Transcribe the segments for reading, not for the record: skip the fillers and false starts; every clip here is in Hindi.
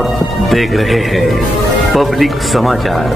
आप देख रहे हैं पब्लिक समाचार।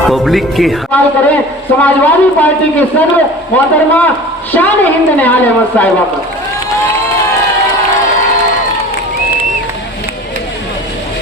पब्लिक के करें समाजवादी पार्टी के सदर मोहतरमा शान हिंद नेहाल अहमद साहिबा का।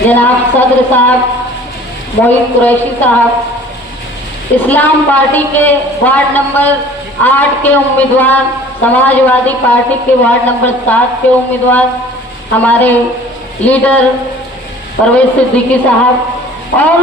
जनाब सदर साहब मोहित कुरैशी साहब, इस्लाम पार्टी के वार्ड नंबर 8 के उम्मीदवार, समाजवादी पार्टी के वार्ड नंबर 7 के उम्मीदवार, हमारे लीडर परवेज सिद्दीकी साहब और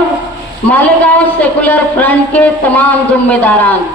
मालेगांव सेकुलर फ्रंट के तमाम जिम्मेदारान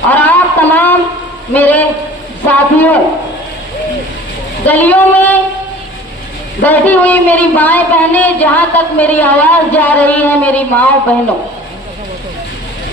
और आप तमाम मेरे साथियों, गलियों में बैठी हुई मेरी माएं बहनें, जहां तक मेरी आवाज जा रही है, मेरी माओ बहनों,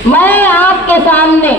मैं आपके सामने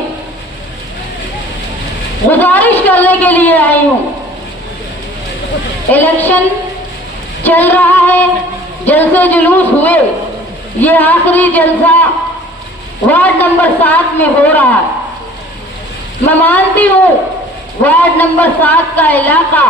गुजारिश करने के लिए आई हूं। इलेक्शन चल रहा है, जलसे जुलूस हुए, ये आखिरी जलसा वार्ड नंबर 7 में हो रहा है। मैं मानती हूं वार्ड नंबर 7 का इलाका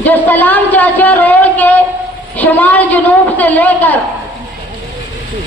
जो सलाम चाचा रोड के शुमाल जुनूब से लेकर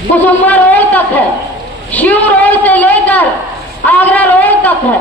कुसुम्बा रोड तक है, शिव रोड से लेकर आगरा रोड तक है,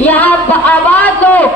यहाँ आबाद लोग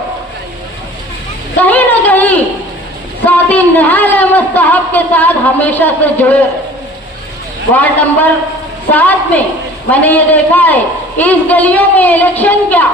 कहीं न कहीं साथी नेहाल अहमद साहब के साथ हमेशा से जुड़े। वार्ड नंबर 7 में मैंने ये देखा है, इस गलियों में इलेक्शन क्या,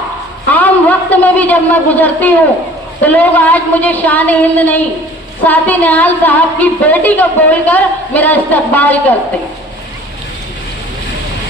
आम वक्त में भी जब मैं गुजरती हूँ तो लोग आज मुझे शान हिंद नहीं, साथी नेहाल साहब की बेटी को बोलकर मेरा इस्तकबाल करते हैं।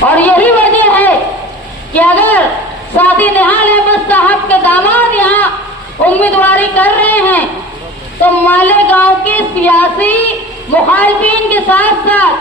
और यही वजह है कि अगर साथी नेहाल अहमद साहब के दामाद यहाँ उम्मीदवारी कर रहे हैं तो मालेगांव के सियासी मुखालिफिन के साथ साथ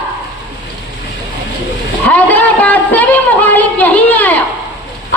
हैदराबाद से भी मुखालिफ यही आया।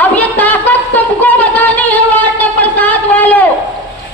अब ये ताकत तुमको बतानी है वार्ड नंबर 7 वालों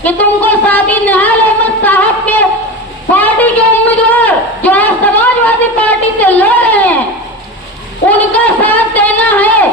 कि तुमको साथी नेहाल अहमद साहब के पार्टी के उम्मीदवार जो आज समाजवादी पार्टी से लड़ रहे हैं उनका साथ देना है,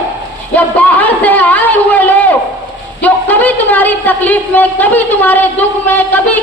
या बाहर से आए हुए लोग जो कभी तुम्हारी तकलीफ में, कभी तुम्हारे दुख में, कभी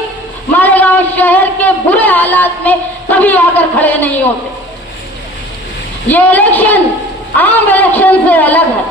मालेगांव शहर के बुरे हालात में कभी आकर खड़े नहीं होते। ये इलेक्शन आम इलेक्शन से अलग है।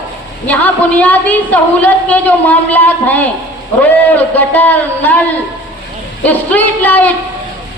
यहाँ बुनियादी सहूलत के जो मामलात हैं, रोड, गटर, नल, स्ट्रीट लाइट,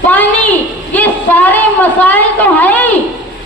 पानी, ये सारे मसाइल तो हैं ही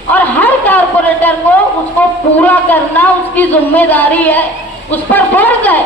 और हर कारपोरेटर को उसको पूरा करना उसकी जिम्मेदारी है, उस पर फर्ज है।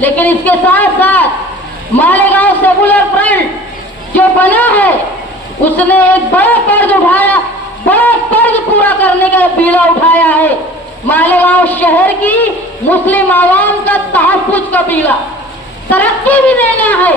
लेकिन इसके साथ साथ मालेगांव सेकुलर फ्रंट जो बना है उसने एक बड़ा कर्ज उठाया, बड़ा कर्ज पूरा करने का बीड़ा उठाया है। मालेगांव शहर की मुस्लिम आवाम का तहफ्फुज का बीड़ा, तरक्की भी देना है,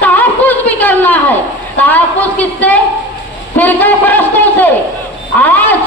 तहफ्फुज भी करना है। तहफ्फुज किससे? फिरका परस्तों से। आज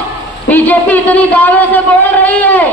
बीजेपी इतनी दावे से बोल रही है,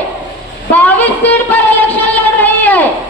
22 सीट पर इलेक्शन लड़ रही है।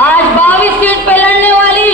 आज 22 सीट पे लड़ने वाली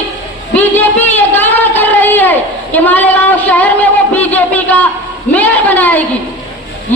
बीजेपी ये दावा कर रही है कि मालेगांव शहर में वो बीजेपी का मेयर बनाएगी।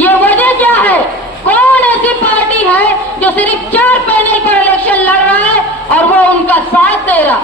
ये वजह क्या है? कौन ऐसी पार्टी है जो सिर्फ 4 पैनल पर इलेक्शन लड़ रहा है और वो उनका साथ दे रहा?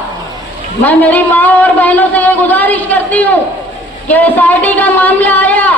मैं मेरी माँ और बहनों से ये गुजारिश करती हूँ कि एसआईटी का मामला आया,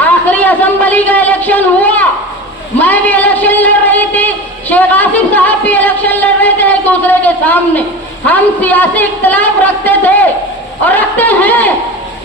आखिरी असेंबली का इलेक्शन हुआ, मैं भी इलेक्शन लड़ रही थी, शेख आसिफ साहब भी इलेक्शन लड़ रहे थे एक दूसरे के सामने। हम सियासी इख्तिलाफ रखते थे और रखते हैं,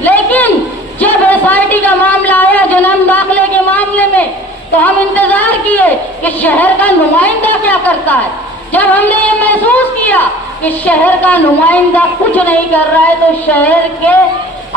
लेकिन जब एसआईटी का मामला आया जन्म दाखिले के मामले में, तो हम इंतजार किए कि शहर का नुमाइंदा क्या करता है। जब हमने ये महसूस किया कि शहर का नुमाइंदा कुछ नहीं कर रहा है, तो शहर के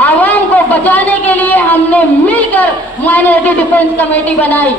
आवाम को बचाने के लिए हमने मिलकर माइनॉरिटी डिफेंस कमेटी बनाई।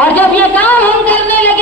और जब ये काम हम करने लगे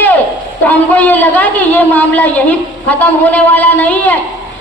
तो हमको ये लगा कि ये मामला यही खत्म होने वाला नहीं है,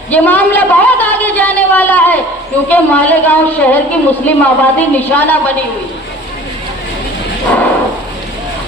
ये मामला बहुत आगे जाने वाला है, क्योंकि मालेगांव शहर की मुस्लिम आबादी निशाना बनी हुई है।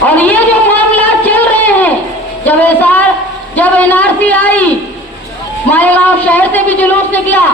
और ये जो मामला चल रहे हैं, जब एनआरसी आई, मालेगांव शहर से भी जुलूस निकला,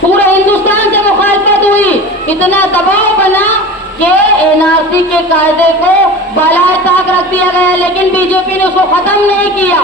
पूरे हिंदुस्तान से मुखालफत हुई, इतना दबाव बना कि एनआरसी के कायदे को बालाए ताक रख दिया गया, लेकिन बीजेपी ने उसको खत्म नहीं किया।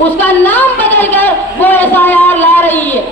उसका नाम बदलकर वो SIR ला रही है।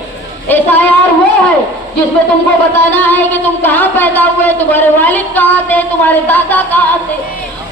SIR वो है जिसमें तुमको बताना है कि तुम कहाँ पैदा हुए, तुम्हारे वालिद कहाँ थे, तुम्हारे दादा कहाँ थे,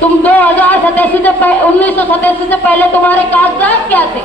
तुम 1987 से पहले तुम्हारे कागजात क्या थे,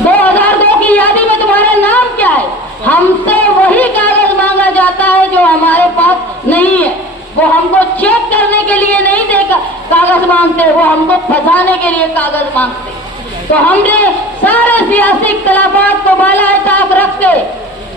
2002 की यादी में तुम्हारा नाम क्या है। हमसे वही कागज मांगा जाता है जो हमारे पास नहीं है। वो हमको चेक करने के लिए नहीं देगा कागज मांगते, वो हमको फंसाने के लिए कागज मांगते। तो हमने सारे सियासी इख्तलाफात को बाला ताक रख के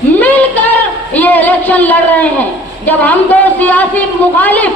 मिलकर ये इलेक्शन लड़ रहे हैं। जब हम दो सियासी मुखालिफ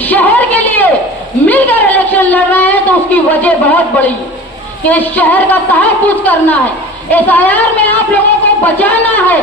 शहर के लिए मिलकर इलेक्शन लड़ रहे हैं तो उसकी वजह बहुत बड़ी है कि इस शहर का तहफ़्फ़ुज़ करना है, SIR में आप लोगों को बचाना है।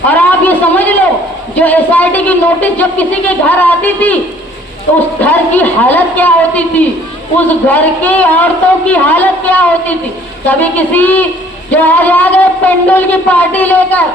और आप ये समझ लो, जो SIT की नोटिस जब किसी के घर आती थी तो उस घर की हालत क्या होती थी, उस घर की औरतों की हालत क्या होती थी। कभी किसी जो आज आ गए पेंडुल की पार्टी लेकर,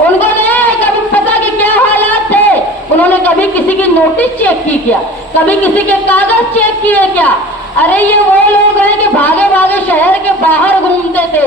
उनको नहीं कभी पता कि क्या हालात थे, उन्होंने कभी किसी की नोटिस चेक की क्या, कभी किसी के कागज चेक किए क्या। अरे ये वो लोग हैं कि भागे भागे शहर के बाहर घूमते थे,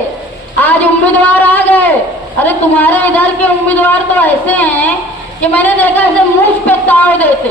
आज उम्मीदवार आ गए। अरे तुम्हारे इधर के उम्मीदवार तो ऐसे हैं कि मैंने देखा ऐसे मूंछ पे ताव देते।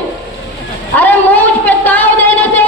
अरे मूंछ पे ताव देने से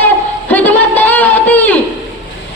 खिदमत नहीं होती।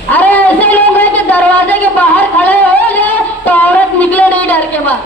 अरे ऐसे लोग हैं कि दरवाजे के बाहर खड़े हो जाए तो औरत निकले नहीं डर के बाद।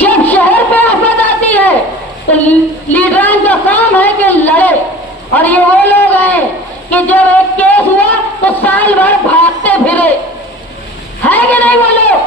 जब शहर पे आफत आती है तो लीडरान का काम है कि लड़े। और ये वो लोग हैं कि जब एक केस हुआ तो साल भर भागते फिरे, है कि नहीं वो लोग।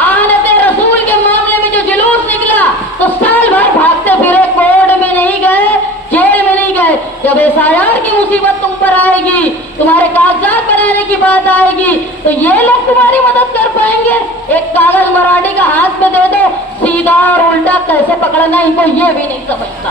आनते रसूल के मामले में जो जुलूस निकला तो साल भर भागते फिरे, कोर्ट में नहीं गए, जेल में नहीं गए। जब SIR की मुसीबत तुम पर आएगी, तुम्हारे कागजात बनाने की बात आएगी तो ये लोग तुम्हारी मदद कर पाएंगे। एक कागज मराठी का हाथ में दे दो, सीधा और उल्टा कैसे पकड़ना इनको ये भी नहीं समझता।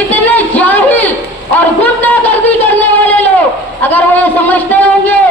इतने जाहिल और गुंडागर्दी करने वाले लोग अगर वो ये समझते होंगे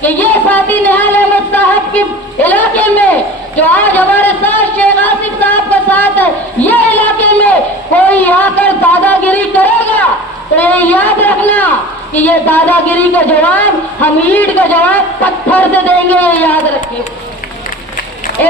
कि ये साथी निहाल अहमद साहब के इलाके में जो आज हमारे साथ शेख आसिफ साहब का साथ है, ये इलाके में कोई आकर दादागिरी करेगा तो ये याद रखना कि ये दादागिरी का जवाब हम ईंट का जवाब पत्थर से देंगे, ये याद रखिए।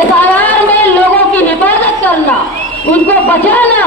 SIR में लोगों की हिफाजत करना, उनको बचाना,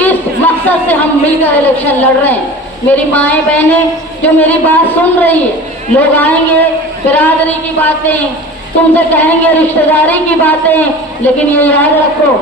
इस मकसद से हम मिलकर इलेक्शन लड़ रहे हैं। मेरी माएं बहनें जो मेरी बात सुन रही है, लोग आएंगे बिरादरी की बातें तुमसे कहेंगे, रिश्तेदारी की बातें, लेकिन ये याद रखो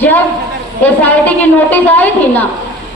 जब SIT की नोटिस आई थी ना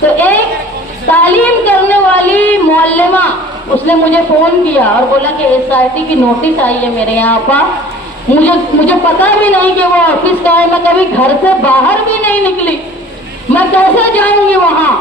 तो एक तालीम करने वाली मुअल्लिमा उसने मुझे फोन किया और बोला कि SIT की नोटिस आई है मेरे यहाँ पर। मुझे पता भी नहीं कि वो ऑफिस का है, मैं कभी घर से बाहर भी नहीं निकली, मैं कैसे जाऊंगी वहां।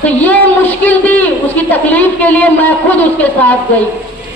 तो ये मुश्किल थी, उसकी तकलीफ के लिए मैं खुद उसके साथ गई।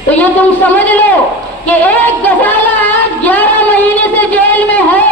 तो ये तुम समझ लो कि एक गजाला आज 11 महीने से जेल में है,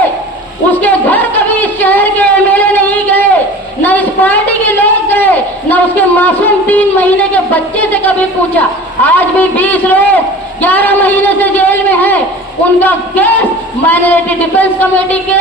उसके घर कभी इस शहर के MLA नहीं गए, न इस पार्टी के लोग गए, न उसके मासूम 3 महीने के बच्चे से कभी पूछा। आज भी 20 लोग 11 महीने से जेल में है। उनका केस माइनॉरिटी डिफेंस कमेटी के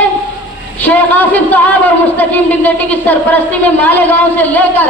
शेख आसिफ साहब और मुस्तकीम डिग्निटी की सरपरस्ती में मालेगांव से लेकर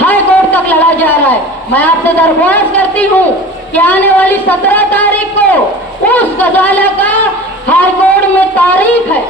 हाई कोर्ट तक लड़ा जा रहा है। मैं आपसे दरख्वास्त करती हूँ कि आने वाली 17 तारीख को उस गजाला का हाई कोर्ट में तारीख है।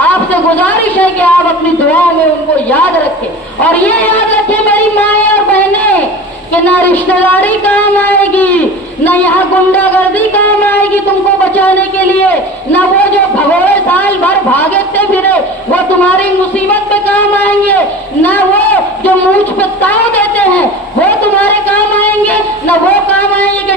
आपसे गुजारिश है कि आप अपनी दुआओं में उनको याद रखें। और ये याद रखें मेरी माएं और बहनें कि ना रिश्तेदारी काम आएगी, न यहाँ गुंडागर्दी काम आएगी तुमको बचाने के लिए, न वो जो भगोड़े साल भर भागते फिरे वो तुम्हारी मुसीबत पे काम आएंगे, न वो जो मूंछ पे ताव देते हैं वो तुम्हारे काम आएंगे, न वो काम आएंगे कि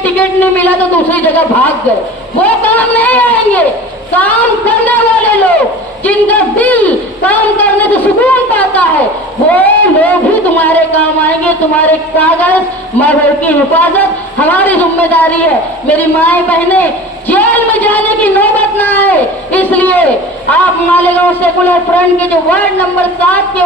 टिकट नहीं मिला तो दूसरी जगह भाग गए, वो काम नहीं आएंगे। काम करने वाले लोग जिनका दिल काम करने से सुकून पाता है वो लोग ही तुम्हारे काम आएंगे। तुम्हारे कागज मगर की हिफाजत हमारी जिम्मेदारी है। मेरी माएं बहनें जेल में जाने की नौबत ना आए, इसलिए आप मालेगांव सेकुलर फ्रंट के जो वार्ड नंबर 7 के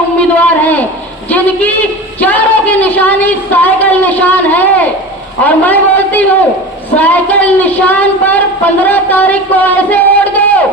उम्मीदवार हैं, जिनकी चारों की निशानी साइकिल निशान है, और मैं बोलती हूँ साइकिल निशान पर 15 तारीख को ऐसे वोट दो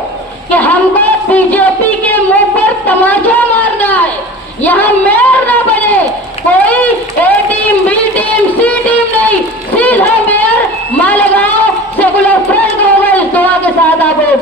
कि हमको बीजेपी के मुंह पर तमाचा मारना है। यहाँ मेयर ना बने कोई, A team, B team, C team नहीं, सीधा मेयर मालेगांव सेकुलर फ्रंट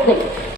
से